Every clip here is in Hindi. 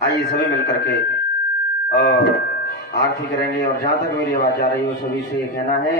आइए सभी मिलकर के और आरती करेंगे। और जहाँ तक मेरी आवाज जा रही हो सभी से कहना है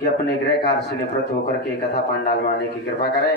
कि अपने गृह कार्य से निवृत्त होकर के कथा पांडाल में आने की कृपा करें।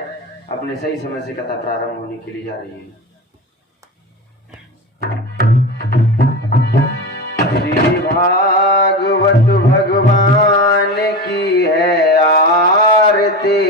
अपने सही समय से कथा प्रारंभ होने के लिए जा रही है। श्री भागवत भगवान की है आरती,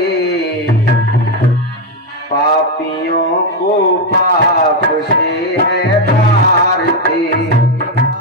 पापियों को पाप से है तारती।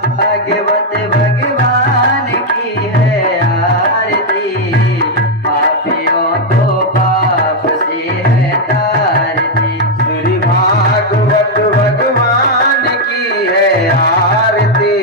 भागवत भगवान की है आरती, पापियों को पाप से है तारती। श्री भागवत भगवान की है आरती,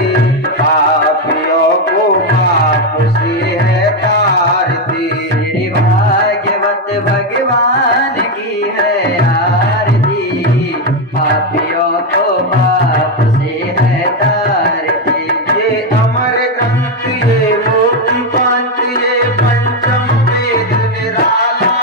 पापियों को पाप से है तारती। श्री भागवत भगवान की है आरती, पापियों को पाप से है तारती। ये अमर ग्रंथ ये मोती पंथ ये पंचम वेद निराला,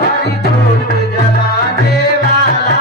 हरि ज्योत जलाने वाला।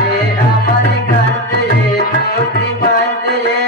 ये अमर ग्रंथ ये मोती पंथ ये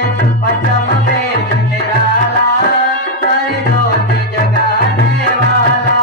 पंचम वेद निराला, हरि ज्योत जगाने वाला।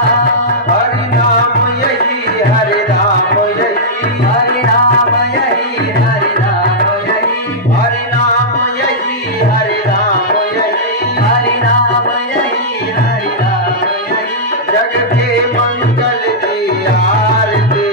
हरि नाम यही हरि राम यही, हरि नाम यही हरि नाम यही, हरि नाम यही हरि राम यही। हरि नाम यही हरि नाम यही। जग के मंगल की आरती,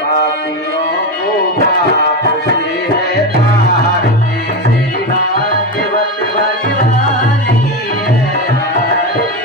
पापियों को पाप से है तारती। श्री भागवत भगवान की है आरती,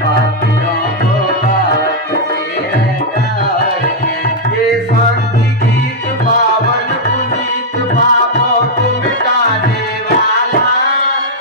पापियों को पाप से है तारती। ये शांति गीत पावन पुनीत पापों को मिटाने वाला,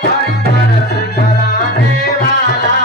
हरि दर्श कराने वाला।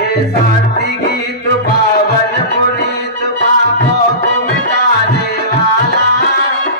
ये शांति गीत पावन पुनीत पापों को मिटाने वाला,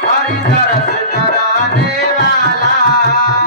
हरि दर्श कराने वाला।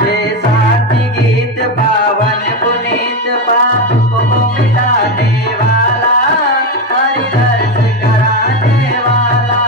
ये साथी गीत पावन पुनीत पाप को मिटाने वाला, हरि दर्श कराने वाला।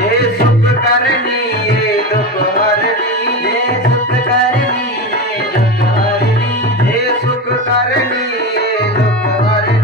ये सुख करनी ये दुख हरनी, ये सुख करनी ये दुख हरनी, ये सुख करनी ये दुख हरनी।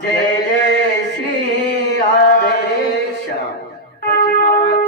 जय जय श्री राधे श्याम। परीक्षित महाराज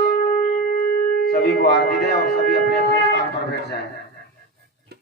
सभी को आरती दें और सभी अपने अपने स्थान पर बैठ जाएं।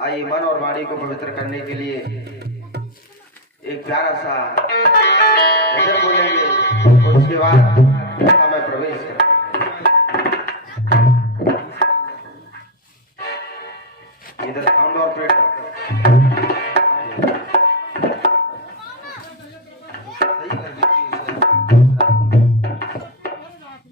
आइए मन और वाणी को पवित्र करने के लिए एक प्यारा सा भजन बोलेंगे और उसके बाद हमें प्रवेश करें। इधर साउंड ऑपरेटर सही कर दीजिए।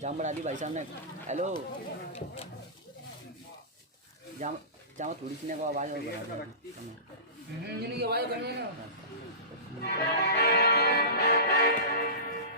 जाम बढ़ा दी भाई साहब ने। हेलो जाम जाम थोड़ी सी ने को आवाज और बढ़ा दी। इनकी आवाज करनी है ना।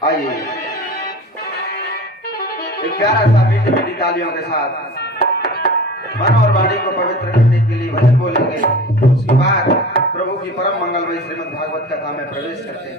आइए एक प्यारा सा मीठी मीठी तालियों के साथ मन और वाणी को पवित्र करने के लिए भजन बोलेंगे। उसके बाद प्रभु की परम मंगलमय श्रीमद् भागवत कथा में प्रवेश करते हैं।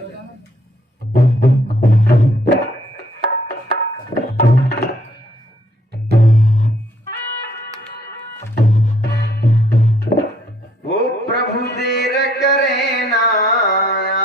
वो प्रभु देर करे ना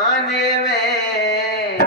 आने में,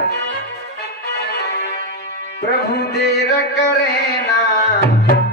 प्रभु देर करे ना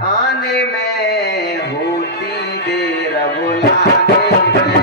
आने में, होती देर बुलाने में।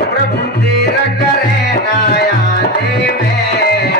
प्रभु देर करे ना आने में,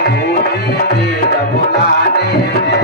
होती देर बुलाने में।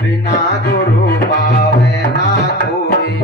बिना गुरु पावे ना कोई,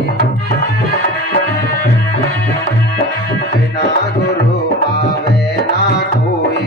बिना गुरु पावे ना कोई,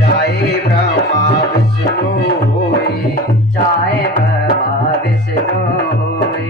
चाहे ब्रह्मा विष्णु होई, चाहे ब्रह्मा विष्णु होई,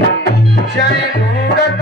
जय ढूंढत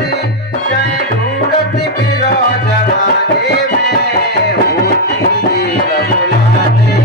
बिरो जमाने में, होती देर बुलाने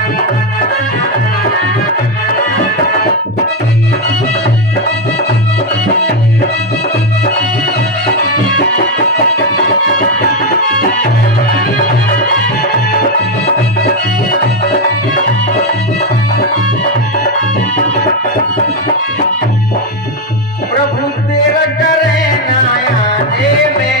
प्रभु देर करे ना आने में,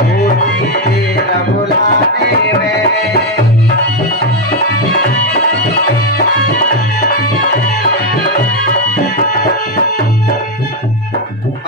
होती देर बुलाने में।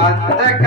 अंधकार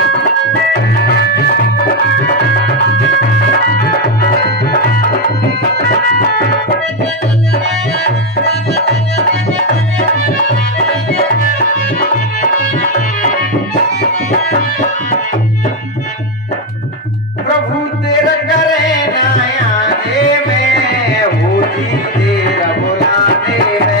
होती देर बुलाने में।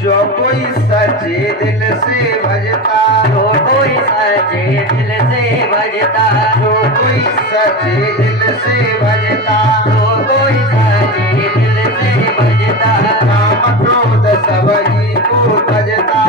जो कोई सच्चे दिल से भजता, जो कोई सच्चे दिल से भजता, जो कोई सच्चे दिल से भजता, जो कोई सच्चे दिल से भजता, काम क्रोध सबही को भजता,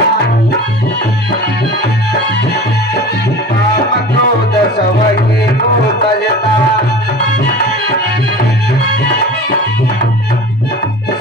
काम क्रोध सबही को भजता।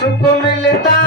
सुख मिलता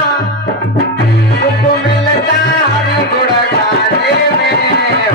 हरि गुण गाने में,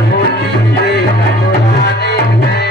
होती देर बुलाने में।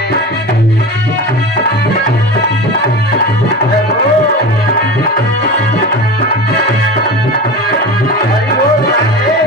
हरि बोल राधे।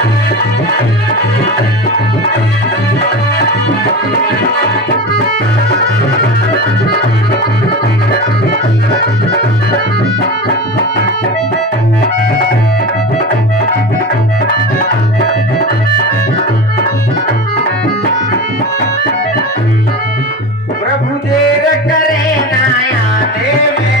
प्रभु देर करे ना आने में,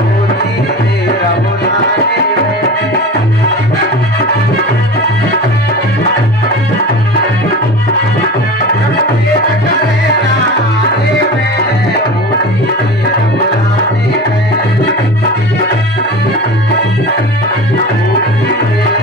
होती देर बुलाने में। प्रभु देर करे ना आने में, होती देर बुलाने में। होती देर।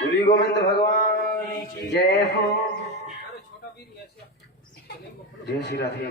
बोलिए गोविंद भगवान की जय हो। जय श्री राधे।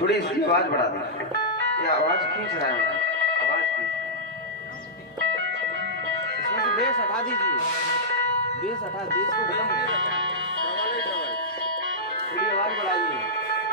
थोड़ी इसकी आवाज बढ़ा दी, ये आवाज खींच रहा है हमारा, आवाज खींच रहा है। इसमें से बेस हटा दीजिए, बेस को खत्म कर दीजिए। थोड़ी आवाज बढ़ाइए,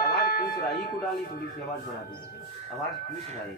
आवाज खींच रहा है, ई को डाली, थोड़ी सी आवाज बढ़ा दीजिए, आवाज खींच रहा है।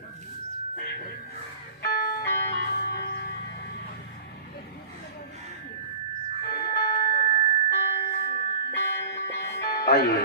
आइए,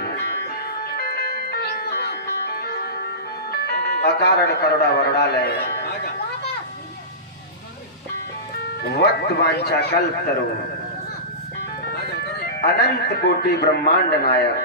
अकारण करुणा वरुणालय, वक्त वांछा कल्प तरु, अनंत कोटि ब्रह्मांड नायक,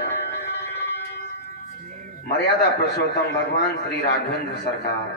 मर्यादा पुरुषोत्तम भगवान श्री राघवेंद्र सरकार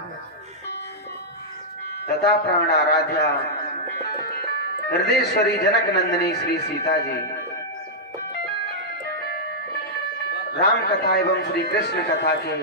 तथा प्राण आराध्या हृदयेश्वरी जनक नंदिनी श्री सीता जी, राम कथा एवं श्री कृष्ण कथा के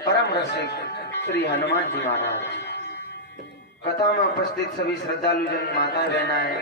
परम रसिक श्री हनुमान जी महाराज, कथा में उपस्थित सभी श्रद्धालु जन, माताएं बहनाएं,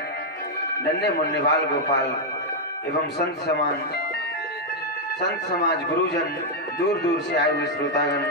नन्हे मुन्ने बाल गोपाल एवं संत समाज गुरुजन, दूर दूर से आए हुए श्रोतागण,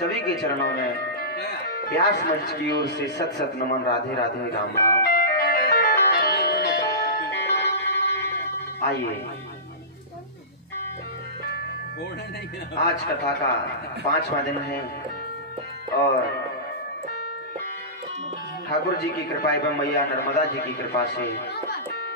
सभी के चरणों में व्यास मंच की ओर से सत सत नमन। राधे राधे, राम राम। आइए, आज कथा का 5वां दिन है और ठाकुर जी की कृपा एवं मैया नर्मदा जी की कृपा से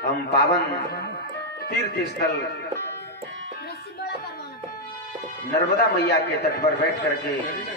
हम पावन तीर्थ स्थल नर्मदा मैया के तट पर बैठ करके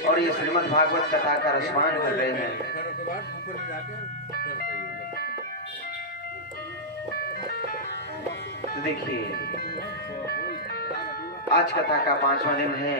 और ये श्रीमद् भागवत कथा का रसपान कर रहे हैं। देखिए, आज कथा का 5वां दिन है।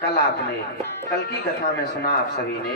कल की कथा में सुना आप सभी ने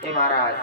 कि महाराज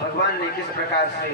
भगवान ने किस प्रकार से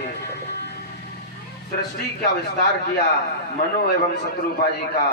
सृष्टि का विस्तार किया, मनु एवं शत्रुपा जी का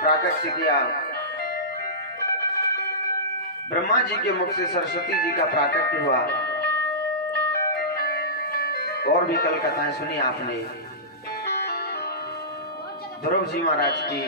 प्राकट्य किया, ब्रह्मा जी के मुख से सरस्वती जी का प्राकट्य हुआ। और भी कल कथाएं सुनी आपने। ध्रुव जी महाराज की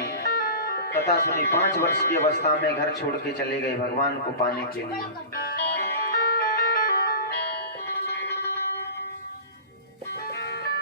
कथा सुनी। 5 वर्ष की अवस्था में घर छोड़ के चले गए भगवान को पाने के लिए।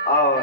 और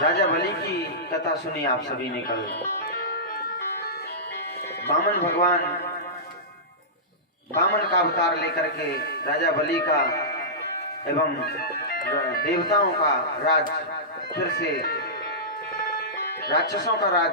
राजा बलि की कथा सुनी आप सभी ने कल। वामन का अवतार लेकर के राजा बलि का एवं देवताओं का राज फिर से राक्षसों का राज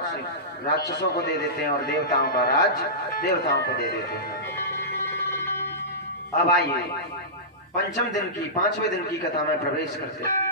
राक्षसों को दे देते हैं और देवताओं का राज देवताओं को दे देते हैं। अब आइए 5वें दिन की कथा में प्रवेश करते हैं।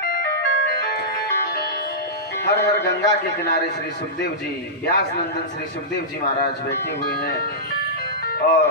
हर हर गंगा के किनारे श्री सुखदेव जी, व्यास नंदन श्री सुखदेव जी महाराज बैठे हुए हैं और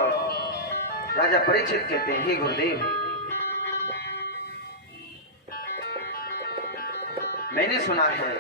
राजा परीक्षित कहते हैं, हे गुरुदेव, मैंने सुना है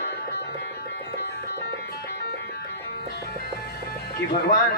कि भगवान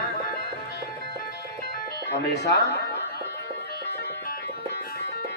हमेशा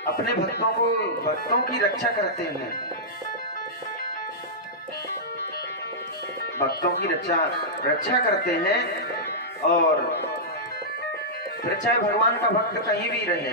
अपने भक्तों की रक्षा करते हैं। भक्तों की रक्षा करते हैं और फिर चाहे भगवान का भक्त कहीं भी रहे।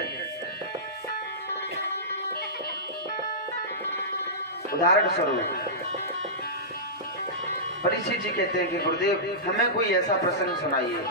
उदाहरण स्वरूप परीक्षित जी कहते हैं कि गुरुदेव, हमें कोई ऐसा प्रसंग सुनाइए,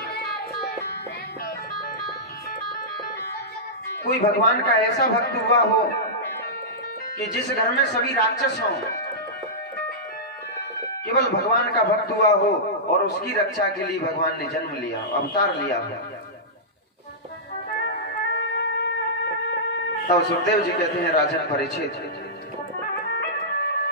कोई भगवान का ऐसा भक्त हुआ हो कि जिस घर में सभी राक्षस हों, केवल भगवान का भक्त हुआ हो और उसकी रक्षा के लिए भगवान ने जन्म लिया, अवतार लिया। तब सुखदेव जी कहते हैं, राजन परीक्षित,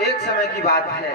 एक समय की बात है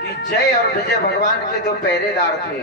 कि जय और विजय भगवान के 2 पहरेदार थे।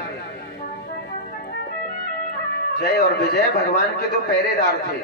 जय और विजय भगवान के 2 पहरेदार थे।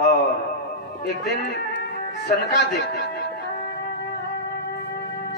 और एक दिन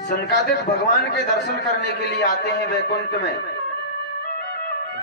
सनकादिक भगवान के दर्शन करने के लिए आते हैं वैकुंठ में।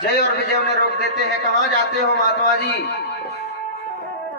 जय और विजय उन्हें रोक देते हैं, कहां जाते हो महात्मा जी,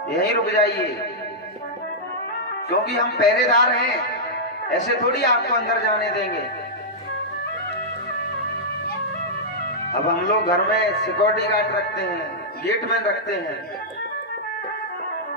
यहीं रुक जाइए, क्योंकि हम पहरेदार हैं, ऐसे थोड़ी आपको अंदर जाने देंगे। अब हम लोग घर में सिक्योरिटी गार्ड रखते हैं, गेट मैन रखते हैं,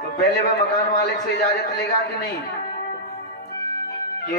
तो पहले वह मकान मालिक से इजाजत लेगा कि नहीं कि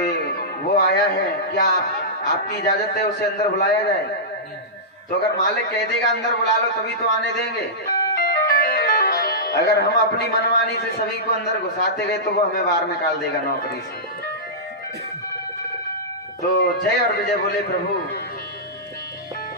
वो आया है, क्या आपकी इजाजत है उसे अंदर बुलाया जाए? तो अगर मालिक कह देगा अंदर बुला लो तभी तो आने देंगे। अगर हम अपनी मनमानी से सभी को अंदर घुसाते गए तो वो हमें बाहर निकाल देगा नौकरी से। तो जय और विजय बोले, प्रभु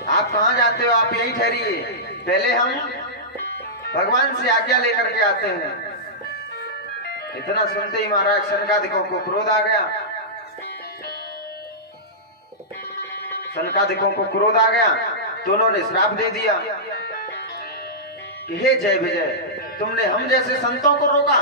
आप कहां जाते हो, आप यहीं ठहरिए, पहले हम भगवान से आज्ञा लेकर के आते हैं। इतना सुनते ही महाराज सनकादिकों को क्रोध आ गया। सनकादिकों को क्रोध आ गया तो उन्होंने श्राप दे दिया कि हे जय विजय, तुमने हम जैसे संतों को रोका,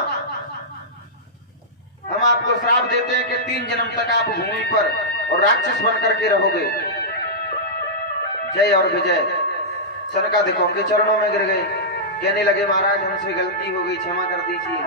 हम आपको श्राप देते हैं कि 3 जन्म तक आप भूमि पर और राक्षस बन करके रहोगे। जय और विजय सनकादिकों के चरणों में गिर गए, कहने लगे, महाराज हमसे गलती हो गई, क्षमा कर दीजिए,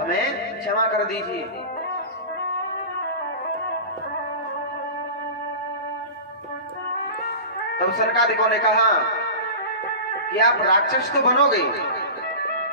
हमें क्षमा कर दीजिए। तब सनकादिकों ने कहा कि आप राक्षस तो बनोगे,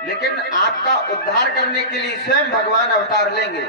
लेकिन आपका उद्धार करने के लिए स्वयं भगवान अवतार लेंगे।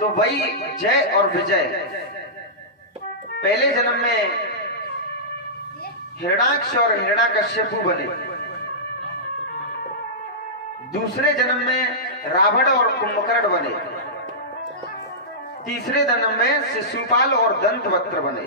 तो वही जय और विजय पहले जन्म में हिरणाक्ष और हिरणाकश्यपु बने। दूसरे जन्म में रावण और कुंभकर्ण बने। तीसरे जन्म में शिशुपाल और दंतवक्त्र बने।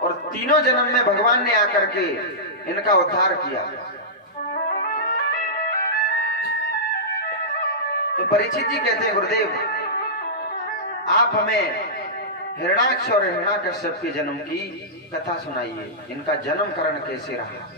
और तीनों जन्म में भगवान ने आकर के इनका उद्धार किया। तो परीक्षित जी कहते हैं, गुरुदेव आप हमें हिरणाक्ष और हिरणाकश्यप के जन्म की कथा सुनाइए, इनका जन्म करण कैसे रहा।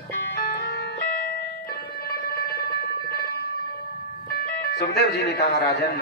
सुखदेव जी ने कहा, राजन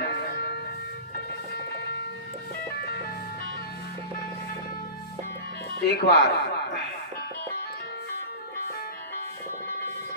एक बार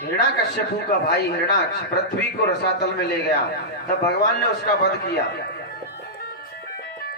हिरणाकश्यपु का भाई हिरणाक्ष पृथ्वी को रसातल में ले गया, तब भगवान ने उसका वध किया।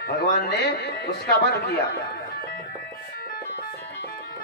भगवान ने उसका वध किया।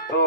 तो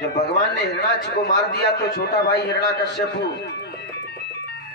जब भगवान ने हिरणाक्ष को मार दिया तो छोटा भाई हिरणाकश्यपु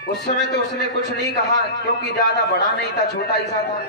उस समय तो उसने कुछ नहीं कहा, क्योंकि ज्यादा बड़ा नहीं था, छोटा ही सा था।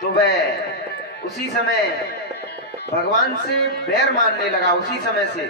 तो वह उसी समय भगवान से बैर मानने लगा। उसी समय से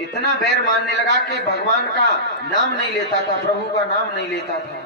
इतना बैर मानने लगा कि भगवान का नाम नहीं लेता था, प्रभु का नाम नहीं लेता था।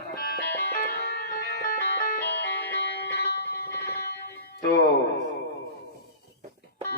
तो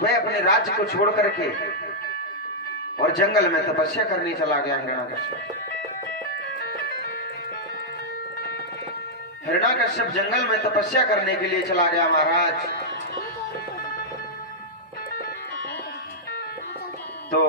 वह अपने राज्य को छोड़ करके और जंगल में तपस्या करने चला गया। हिरणाकश्यप जंगल में तपस्या करने के लिए चला गया महाराज। तो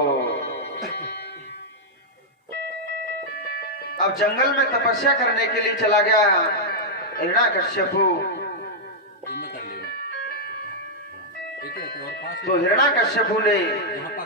अब जंगल में तपस्या करने के लिए चला गया हिरणाकश्यपु। तो हिरणाकश्यपु ने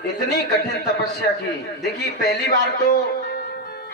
इतनी कठिन तपस्या की। देखिए पहली बार तो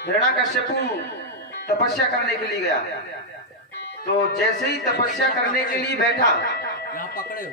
हिरणाकश्यपु तपस्या करने के लिए गया, तो जैसे ही तपस्या करने के लिए बैठा, यहाँ पकड़े हो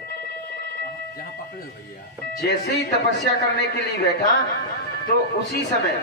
भैया, जैसे ही तपस्या करने के लिए बैठा तो उसी समय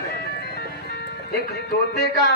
एक तोते का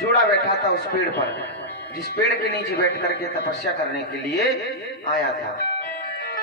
जोड़ा बैठा था उस पेड़ पर, जिस पेड़ के नीचे बैठ करके तपस्या करने के लिए आया था।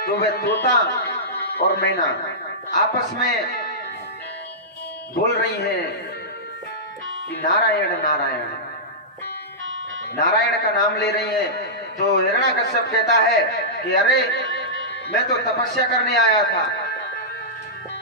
तो वह तोता और मैना आपस में बोल रही हैं कि नारायण नारायण, नारायण का नाम ले रही हैं। तो हिरणाकश्यप कहता है कि अरे मैं तो तपस्या करने आया था,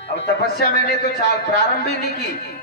अब तपस्या मैंने तो चाल प्रारंभ ही नहीं की,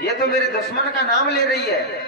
ये तो मेरे दुश्मन का नाम ले रही है,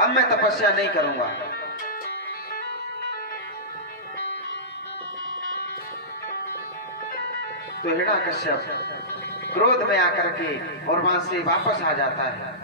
अब मैं तपस्या नहीं करूंगा। तो हिरणाकश्यप क्रोध में आकर के और वहां से वापस आ जाता है।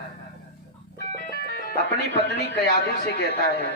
अपनी पत्नी कयादु से कहता है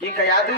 कि कयादु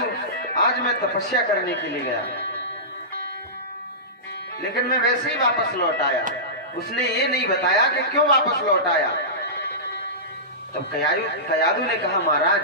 आज मैं तपस्या करने के लिए गया, लेकिन मैं वैसे ही वापस लौट आया। उसने ये नहीं बताया कि क्यों वापस लौट आया। तब कयादु ने कहा, महाराज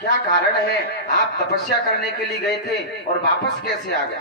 क्या कारण है, आप तपस्या करने के लिए गए थे और वापस कैसे आ गए।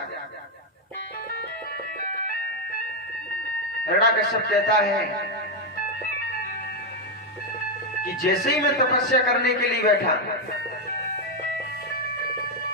हिरणाकश्यप कहता है कि जैसे ही मैं तपस्या करने के लिए बैठा,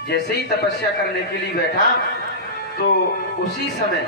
जैसे ही तपस्या करने के लिए बैठा तो उसी समय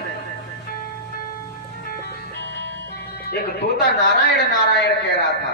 एक तोता नारायण नारायण कह रहा था।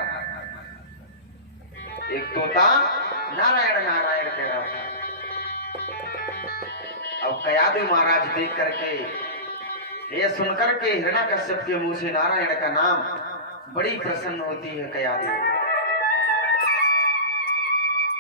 एक तोता नारायण नारायण कह रहा था। अब कयादु महाराज देख करके, ये सुनकर के हिरणाकश्यप के मुंह से नारायण का नाम, बड़ी प्रसन्न होती है कयादु।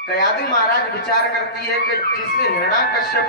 कयादु महाराज विचार करती है कि जिस हिरणाकश्यप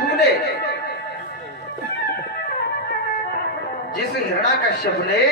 ने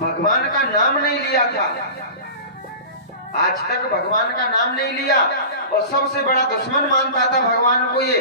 भगवान का नाम नहीं लिया था, आज तक भगवान का नाम नहीं लिया और सबसे बड़ा दुश्मन मानता था भगवान को, ये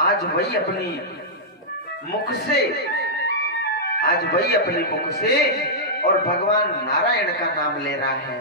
आज वही अपनी मुख से और भगवान नारायण का नाम ले रहा है।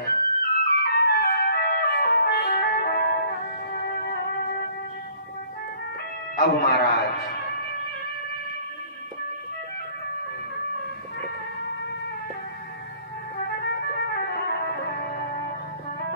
अब महाराज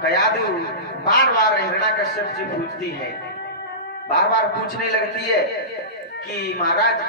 कयाधु बार बार हिरण्याकश्यप से पूछती है, बार बार पूछने लगती है कि महाराज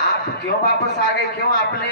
आप क्यों वापस आ गए, क्यों आपने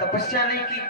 तपस्या नहीं की।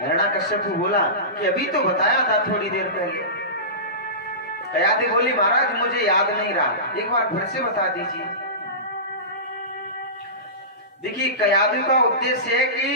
हिरण्याकश्यप बोला कि अभी तो बताया था थोड़ी देर पहले। कयाधु बोली महाराज मुझे याद नहीं रहा, एक बार फिर से बता दीजिए। देखिए कयाधु का उद्देश्य है कि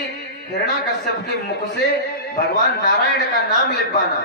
हिरण्याकश्यप के मुख से भगवान नारायण का नाम ले पाना।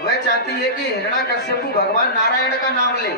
वह चाहती है कि हिरण्याकश्यप भगवान नारायण का नाम ले,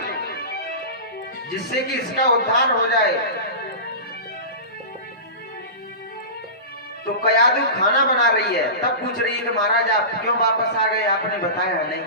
जिससे कि इसका उद्धार हो जाए। तो कयाधु खाना बना रही है, तब पूछ रही है कि महाराज आप क्यों वापस आ गए, आपने बताया नहीं।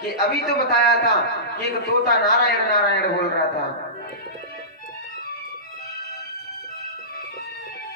कि अभी तो बताया था कि एक तोता नारायण नारायण बोल रहा था।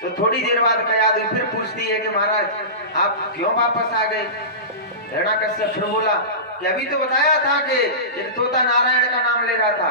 तो थोड़ी देर बाद कयाधु फिर पूछती है कि महाराज आप क्यों वापस आ गए। हिरण्याकश्यप फिर बोला कि अभी तो बताया था कि एक तोता नारायण का नाम ले रहा था,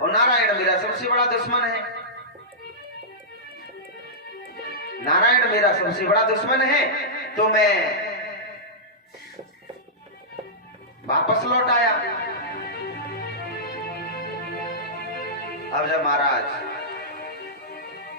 और नारायण मेरा सबसे बड़ा दुश्मन है। नारायण मेरा सबसे बड़ा दुश्मन है, तो मैं वापस लौट आया। अब जब महाराज,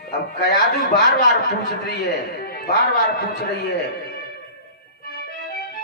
अब कयाधु बार बार पूछ रही है, बार बार पूछ रही है।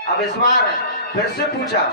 अब इस बार फिर से पूछा,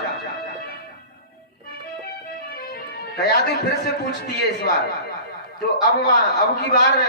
कयाधु फिर से पूछती है इस बार। तो अब की बार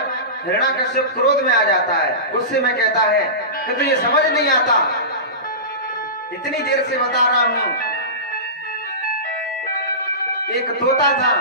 हिरण्याकश्यप क्रोध में आ जाता है, गुस्से में कहता है कि तुझे समझ नहीं आता, इतनी देर से बता रहा हूं। एक तोता था,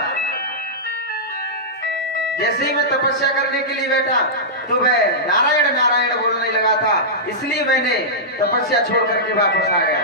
जैसे ही मैं तपस्या करने के लिए बैठा तो वह नारायण नारायण बोलने लगा था, इसलिए मैंने तपस्या छोड़ करके वापस आ गया।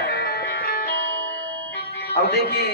अब देखिए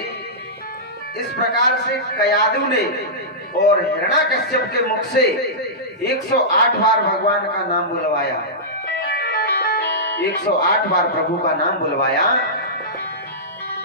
इस प्रकार से कयाधु ने और हिरण्याकश्यप के मुख से 108 बार भगवान का नाम बुलवाया, 108 बार प्रभु का नाम बुलवाया।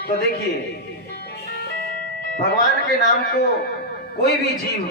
तो देखिए भगवान के नाम को कोई भी जीव,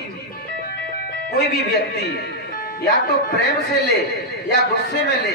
कोई भी व्यक्ति या तो प्रेम से ले या गुस्से में ले,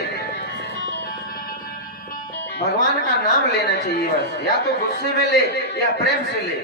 भगवान का नाम लेना चाहिए बस। या तो गुस्से में ले या प्रेम से ले,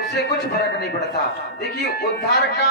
उससे कुछ फर्क नहीं पड़ता। देखिए उद्धार का,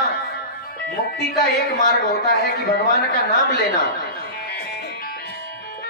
मुक्ति का एक मार्ग होता है कि भगवान का नाम लेना।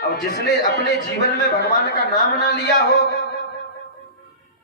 अब जिसने अपने जीवन में भगवान का नाम ना लिया हो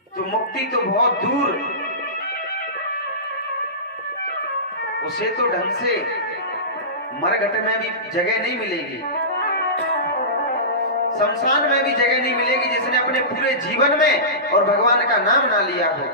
तो मुक्ति तो बहुत दूर, उसे तो ढंग से मरघट में भी जगह नहीं मिलेगी, शमशान में भी जगह नहीं मिलेगी, जिसने अपने पूरे जीवन में और भगवान का नाम ना लिया हो।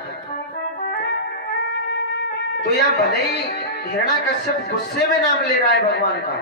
तो यह भले ही हिरण्याकश्यप गुस्से में नाम ले रहा है भगवान का,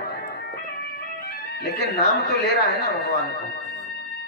लेकिन नाम तो ले रहा है ना भगवान का।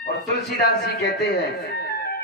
और तुलसीदास जी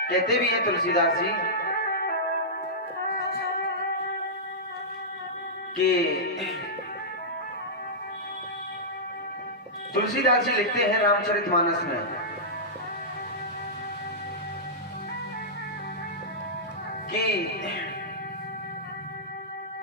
कहते भी हैं तुलसीदास जी कि तुलसीदास जी लिखते हैं रामचरितमानस में कि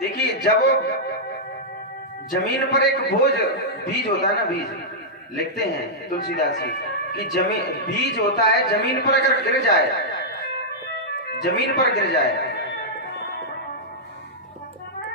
देखिए जब जमीन पर एक बीज होता है ना, बीज लिखते हैं तुलसीदास जी कि बीज होता है, जमीन पर अगर गिर जाए, जमीन पर गिर जाए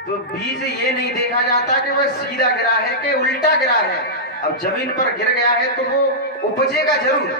तो बीज ये नहीं देखा जाता कि वह सीधा गिरा है कि उल्टा गिरा है। अब जमीन पर गिर गया है तो वो उपजेगा जरूर।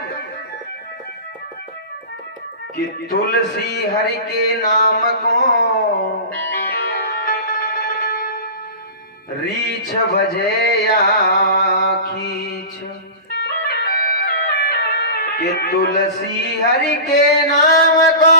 कि तुलसी हरि के नाम को रीछ बजे या खींच, कि तुलसी हरि के नाम को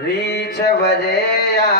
रीछ बजे या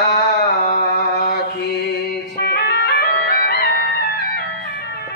खींच,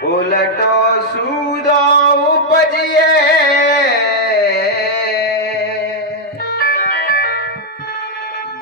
उलटो सूदो उपजिए,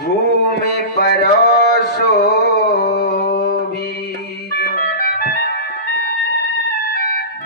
भूमि परोसो बीज,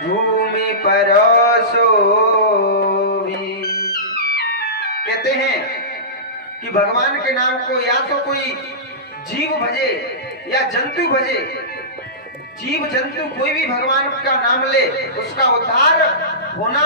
भूमि परोसो बीज। कहते हैं कि भगवान के नाम को या तो कोई जीव भजे या जंतु भजे, जीव जंतु कोई भी भगवान का नाम ले उसका उद्धार होना,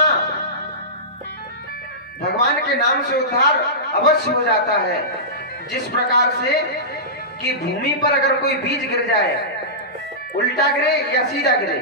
भगवान के नाम से उद्धार अवश्य हो जाता है। जिस प्रकार से कि भूमि पर अगर कोई बीज गिर जाए, उल्टा गिरे या सीधा गिरे,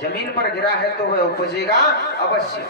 जमीन पर गिरा है तो वह उपजेगा अवश्य,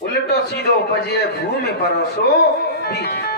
उल्टो सीधो उपजे भूमि पर सो बीज।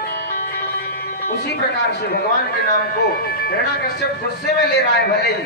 उसी प्रकार से भगवान के नाम को हिरण्याकश्यप गुस्से में ले रहा है भले ही,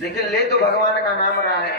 लेकिन ले तो भगवान का नाम रहा है।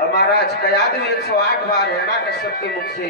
अब महाराज कयादु 108 बार हिरण्याकश्यप के मुख से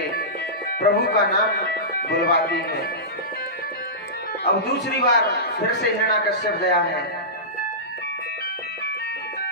प्रभु का नाम बुलवाती है। अब दूसरी बार फिर से हिरण्याकश्यप गया है,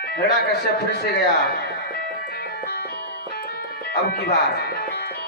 हिरण्याकश्यप फिर से गया। अब की बार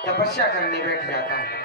तपस्या करने बैठ जाता है।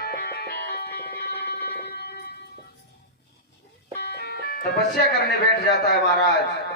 तपस्या करने बैठ जाता है महाराज।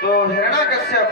तो हिरण्याकश्यप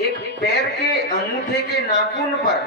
एक पैर के अंगूठे के नाखून पर,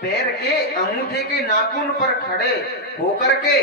पैर के अंगूठे के नाखून पर खड़े होकर के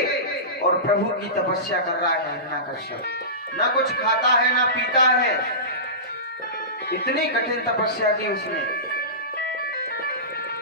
और प्रभु की तपस्या कर रहा है हिरण्याकश्यप। ना कुछ खाता है ना पीता है, इतनी कठिन तपस्या की उसने।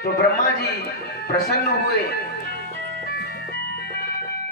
तो ब्रह्मा जी प्रसन्न हुए,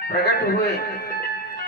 प्रकट हुए।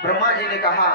ब्रह्मा जी ने कहा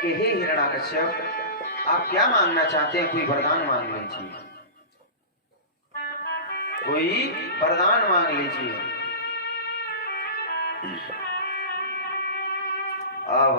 कि हे हिरण्याकश्यप, आप क्या मांगना चाहते हैं? कोई वरदान मांग लीजिए, कोई वरदान मांग लीजिए। अब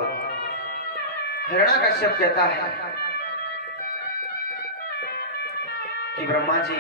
हिरण्याकश्यप कहता है कि ब्रह्मा जी,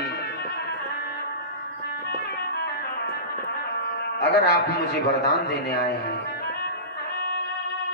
अगर आप मुझे वरदान देने आए हैं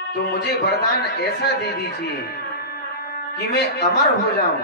तो मुझे वरदान ऐसा दे दीजिए कि मैं अमर हो जाऊं।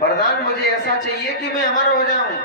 वरदान मुझे ऐसा चाहिए कि मैं अमर हो जाऊं।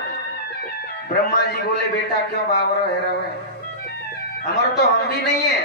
ब्रह्मा जी बोले, बेटा क्यों बावरो है रहे, अमर तो हम भी नहीं है,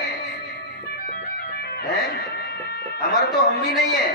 हैं? अमर तो हम भी नहीं है,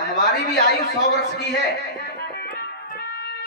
हमारी भी आयु 100 वर्ष की है।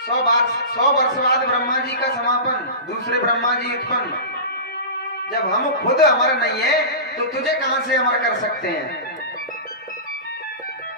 100 वर्ष बाद ब्रह्मा जी का समापन, दूसरे ब्रह्मा जी उत्पन्न। जब हम खुद अमर नहीं है तो तुझे कहां से अमर कर सकते हैं?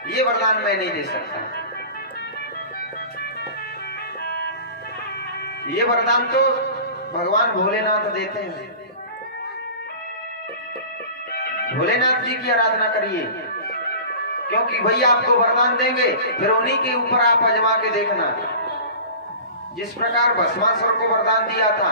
ये वरदान मैं नहीं दे सकता। ये वरदान तो भगवान भोलेनाथ देते हैं। भोलेनाथ जी की आराधना करिए, क्योंकि वही आपको वरदान देंगे, फिर उन्हीं के ऊपर आप आजमा के देखना। जिस प्रकार भस्मासुर को वरदान दिया था,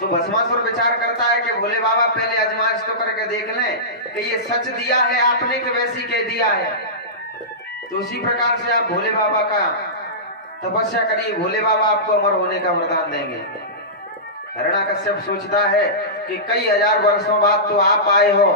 तो भस्मासुर विचार करता है कि भोले बाबा पहले आजमाइश तो करके देख लें कि ये सच दिया है आपने कि वैसी कह दिया है। तो उसी प्रकार से आप भोले बाबा का तपस्या करिए, भोले बाबा आपको अमर होने का वरदान देंगे। हिरण्याकश्यप सोचता है कि कई हजार वर्षों बाद तो आप आए हो,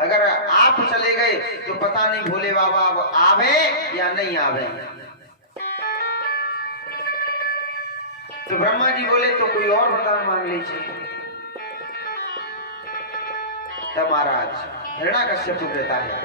अगर आप चले गए तो पता नहीं भोले बाबा अब आवे या नहीं आवे। तो ब्रह्मा जी बोले, तो कोई और वरदान मांग लीजिए। तब महाराज हिरण्याकश्यप कहता है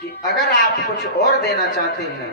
कि अगर आप कुछ और देना चाहते हैं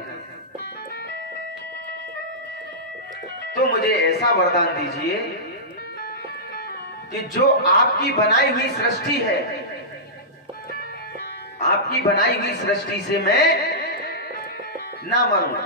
तो मुझे ऐसा वरदान दीजिए कि जो आपकी बनाई हुई सृष्टि है, आपकी बनाई हुई सृष्टि से मैं ना मरूं।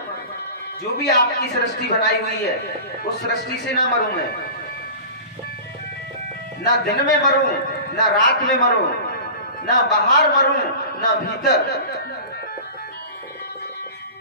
जो भी आपकी सृष्टि बनाई हुई है उस सृष्टि से ना मरूं मैं, ना दिन में मरूं ना रात में मरूं, ना बाहर मरूं ना भीतर,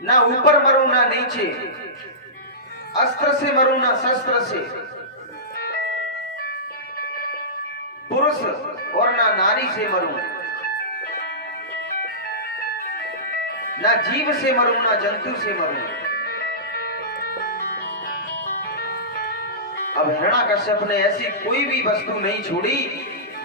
ना ऊपर मरूं ना नीचे, अस्त्र से मरूं ना शस्त्र से, पुरुष और ना नारी से मरूं, ना जीव से मरूं ना जंतु से मरूं। अब हिरण्याकश्यप ने ऐसी कोई भी वस्तु नहीं छोड़ी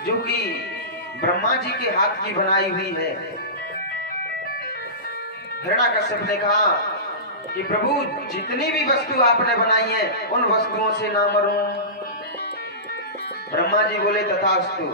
जो कि ब्रह्मा जी के हाथ की बनाई हुई है। हिरण्याकश्यप ने कहा कि प्रभु, जितनी भी वस्तु आपने बनाई है उन वस्तुओं से ना मरूं। ब्रह्मा जी बोले, तथास्तु,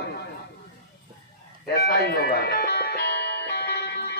ऐसा ही होगा।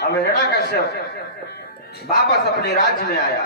अब हिरण्यकश्यप वापस अपने राज्य में आया।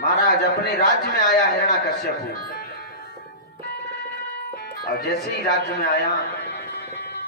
महाराज अपने राज्य में आया हिरण्यकश्यप। और जैसे ही राज्य में आया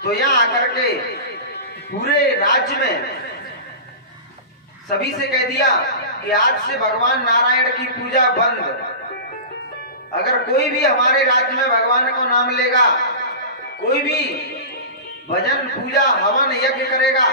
तो यहाँ आकर के पूरे राज्य में सभी से कह दिया कि आज से भगवान नारायण की पूजा बंद। अगर कोई भी हमारे राज्य में भगवान को नाम लेगा, कोई भी भजन पूजा हवन यज्ञ करेगा,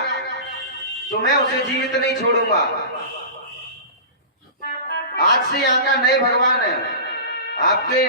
तो मैं उसे जीवित नहीं छोड़ूंगा। आज से यहाँ का नए भगवान है, आपके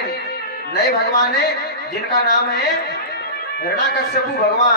नए भगवान है जिनका नाम है हिरण्यकश्यप भगवान।